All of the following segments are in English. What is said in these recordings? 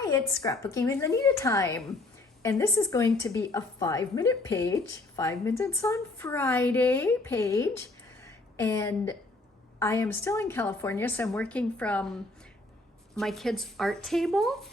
Hi, it's Scrapbooking with Anita time. And this is going to be a 5-minute page, 5 minutes on Friday page. And I am still in California, so I'm working from my kids' art table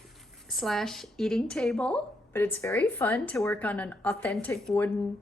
/ eating table. But it's very fun to work on an authentic wooden,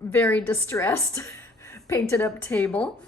very distressed, painted up table.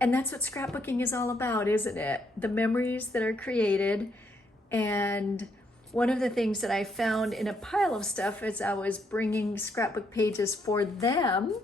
And that's what scrapbooking is all about, isn't it? The memories that are created. And one of the things that I found in a pile of stuff as I was bringing scrapbook pages for them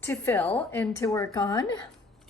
to fill and to work on,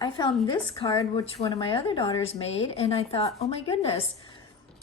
I found this card, which one of my other daughters made, and I thought, oh my goodness,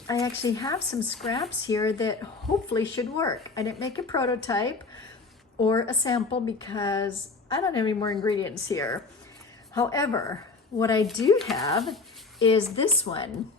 I actually have some scraps here that hopefully should work. I didn't make a prototype or a sample because I don't have any more ingredients here. However, what I do have is this one.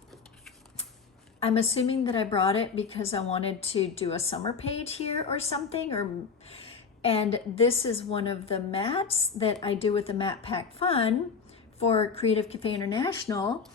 I'm assuming that I brought it because I wanted to do a summer page here or something, and this is one of the mats that I do with the Mat Pack Fun for Creative Cafe International.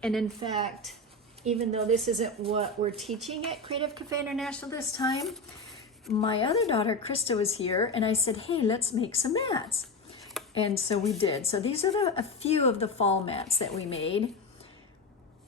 And in fact, even though this isn't what we're teaching at Creative Cafe International this time, my other daughter, Krista, was here and I said, hey, let's make some mats. And so we did. So these are a few of the fall mats that we made.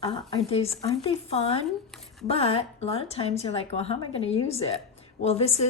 Aren't they fun? But a lot of times you're like, well, how am I going to use it? Well, this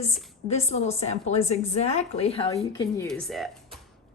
little sample is exactly how you can use it.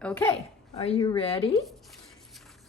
Okay, are you ready?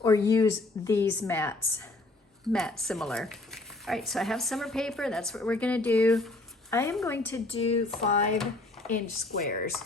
Or use these mats similar. All right, so I have summer paper. That's what we're going to do. I am going to do 5-inch squares.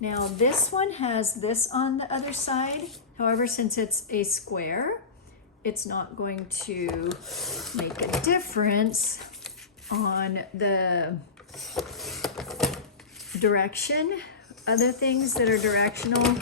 Now this one has this on the other side. However, since it's a square, it's not going to make a difference on the direction. Other things that are directional,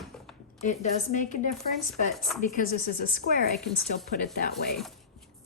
it does make a difference, but because this is a square, I can still put it that way.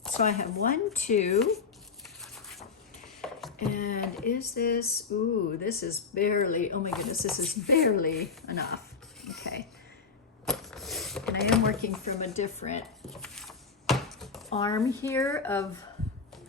So I have 1, 2, and is this, ooh, this is barely, oh my goodness, this is barely enough. Okay, and I am working from a different arm here of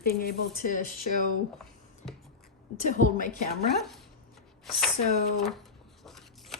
being able to hold my camera. So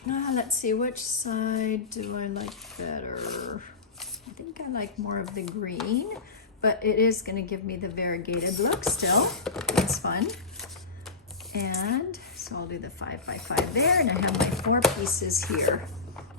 let's see, which side do I like better? I think I like more of the green, but it is going to give me the variegated look still. It's fun. And so I'll do the 5x5 there, and I have my 4 pieces here.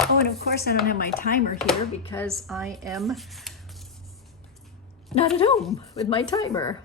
Oh, and of course I don't have my timer here because I am not at home with my timer.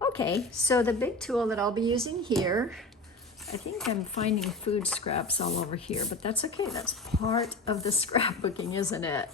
Okay, so the big tool that I'll be using here, I think I'm finding food scraps all over here, but that's okay. That's part of the scrapbooking, isn't it?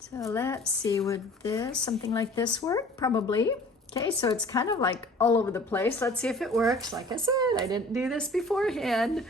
So let's see, would something like this work? Probably. Okay, so it's kind of like all over the place. Let's see if it works. Like I said, I didn't do this beforehand.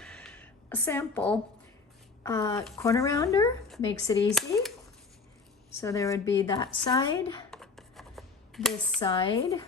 A sample. Corner rounder makes it easy. So there would be that side, this side,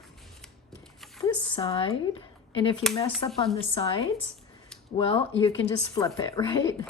and if you mess up on the sides, well, you can just flip it, right?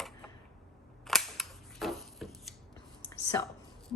So,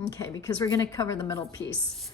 okay, because we're gonna cover the middle piece.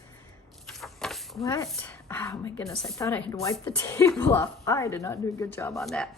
What? Oh my goodness, I thought I had wiped the table off. I did not do a good job on that.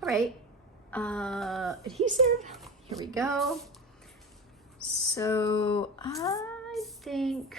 All right, adhesive, here we go. So I think,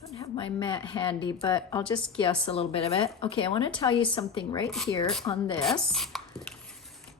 I don't have my mat handy, but I'll just guess a little bit of it. Okay, I want to tell you something right here on this.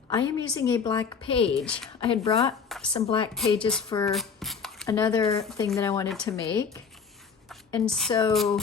I am using a black page. I had brought some black pages for another thing that I wanted to make. And so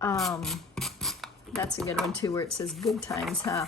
that's a good one too, where it says good times, huh?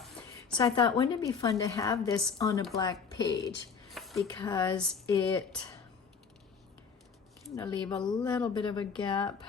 So I thought, wouldn't it be fun to have this on a black page? Because it gonna leave a little bit of a gap.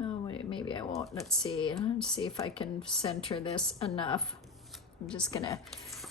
Oh wait, maybe I won't. Let's see if I can center this enough. I'm just gonna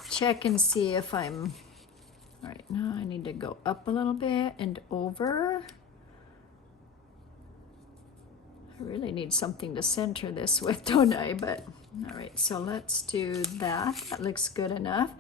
check and see if I'm all right. Now I need to go up a little bit and over. I really need something to center this with, don't I? But all right, so let's do that. That looks good enough.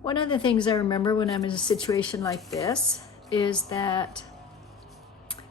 One of the things I remember when I'm in a situation like this is that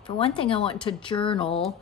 For one thing, I want to journal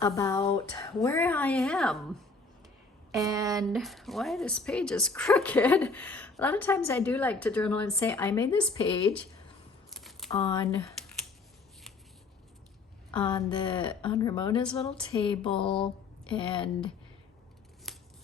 about where I am and why this page is crooked. A lot of times I do like to journal and say, I made this page on Ramona's little table, and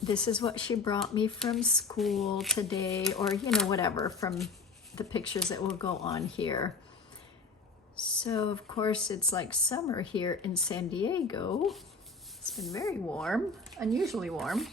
this is what she brought me from school today, or you know, whatever, from the pictures that will go on here. So of course it's like summer here in San Diego. It's been very warm, unusually warm.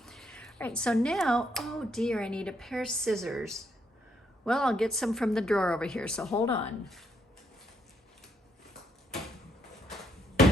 All right, so now, oh dear, I need a pair of scissors. Well, I'll get some from the drawer over here, so hold on. I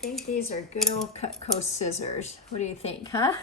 think these are good old Cutco scissors. What do you think, huh?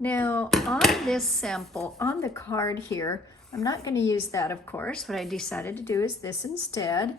Now, on this sample, on the card here, I'm not going to use that, of course. What I decided to do is this instead.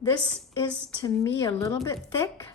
This is, to me, a little bit thick,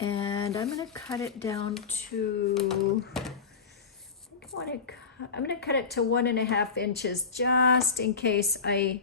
and I'm going to cut it down to, I'm going to cut it to 1.5 inches, just in case I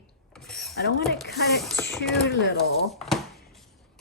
don't want to cut it too little,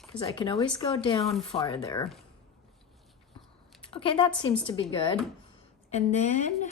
because I can always go down farther. Okay, that seems to be good. And then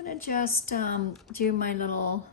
I'm going to just do my little,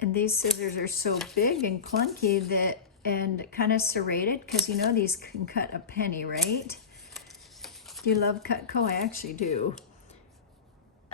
and these scissors are so big and clunky that, and kind of serrated, because you know these can cut a penny, right? Do you love Cutco? I actually do.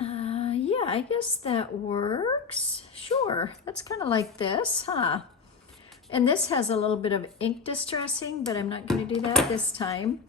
Yeah, I guess that works. Sure, that's kind of like this, huh? And this has a little bit of ink distressing, but I'm not going to do that this time.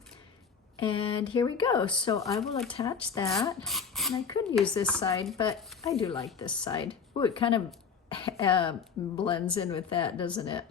And here we go. So I will attach that. And I could use this side, but I do like this side. Ooh, it kind of blends in with that, doesn't it?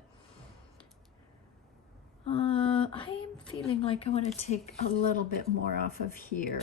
I am feeling like I want to take a little bit more off of here,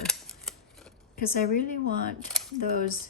because I really want those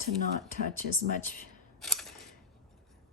to not touch as much.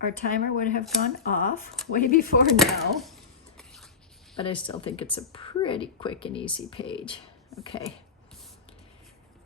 Our timer would have gone off way before now, but I still think it's a pretty quick and easy page. Okay.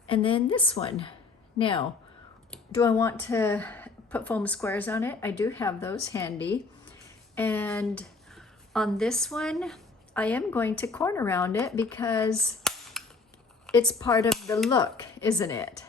And then this one. Now, do I want to put foam squares on it? I do have those handy. And on this one, I am going to corner round it because it's part of the look, isn't it?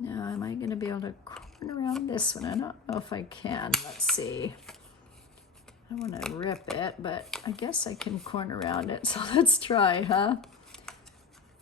Now, am I going to be able to corner around this one? I don't know if I can. Let's see. I want to rip it, but I guess I can corner around it. So let's try, huh?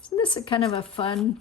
Isn't this a kind of a fun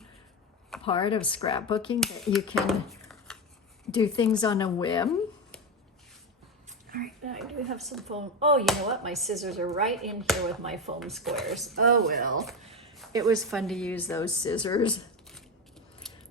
part of scrapbooking, that you can do things on a whim? All right, now I do have some foam. Oh, you know what? My scissors are right in here with my foam squares. Oh, well, it was fun to use those scissors.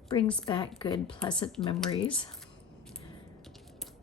Brings back good, pleasant memories,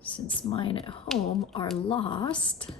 since mine at home are lost.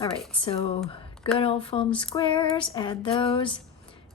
All right, so good old foam squares, add those,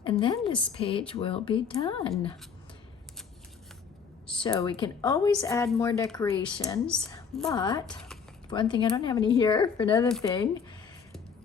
and then this page will be done. So we can always add more decorations, but for one thing, I don't have any here. For another thing,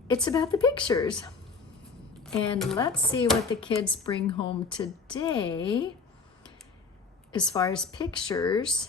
it's about the pictures. And let's see what the kids bring home today as far as pictures.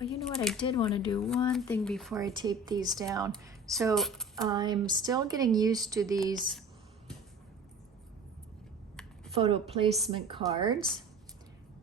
Well, you know what? I did want to do one thing before I tape these down. So I'm still getting used to these photo placement cards.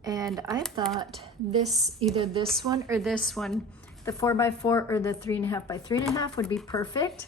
And I thought this, either this one or this one, the 4x4 or the 3.5x3.5 would be perfect.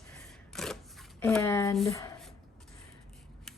And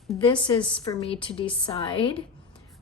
this is for me to decide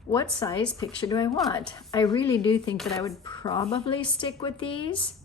what size picture do I want. I really do think that I would probably stick with these.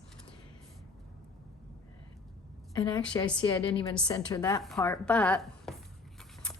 And actually, I see I didn't even center that part, but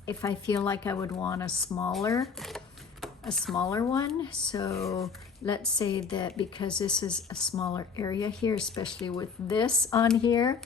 if I feel like I would want a smaller one, so let's say that because this is a smaller area here, especially with this on here,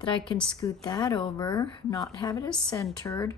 that I can scoot that over, not have it as centered,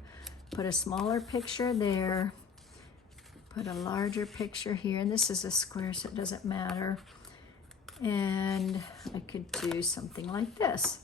put a smaller picture there, put a larger picture here, and this is a square, so it doesn't matter. And I could do something like this.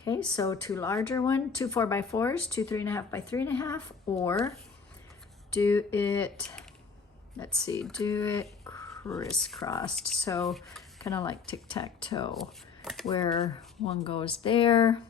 Okay, so two larger one, two 4x4s, two 3.5x3.5, or do it, let's see, do it crisscrossed. So kind of like tic-tac-toe, where one goes there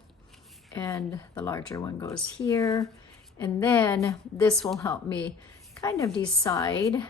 and the larger one goes here. And then this will help me kind of decide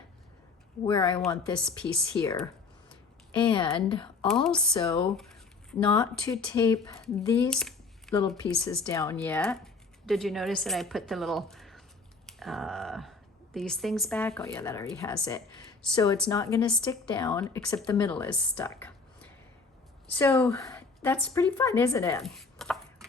where I want this piece here. And also not to tape these little pieces down yet. Did you notice that I put the little, these things back? Oh yeah, that already has it. So it's not gonna stick down, except the middle is stuck. So that's pretty fun, isn't it?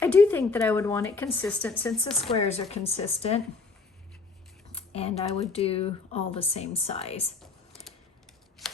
I do think that I would want it consistent since the squares are consistent, and I would do all the same size.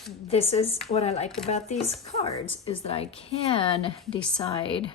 This is what I like about these cards, is that I can decide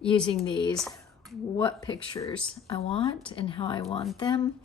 using these what pictures I want and how I want them,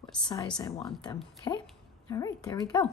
what size I want them. Okay, all right, there we go.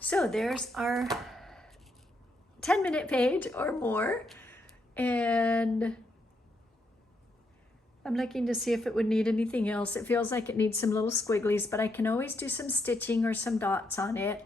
So there's our 10-minute page or more, and I'm looking to see if it would need anything else. It feels like it needs some little squigglies, but I can always do some stitching or some dots on it,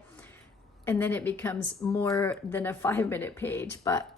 and then it becomes more than a 5-minute page. But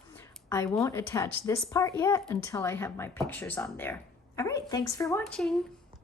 I won't attach this part yet until I have my pictures on there. All right, thanks for watching.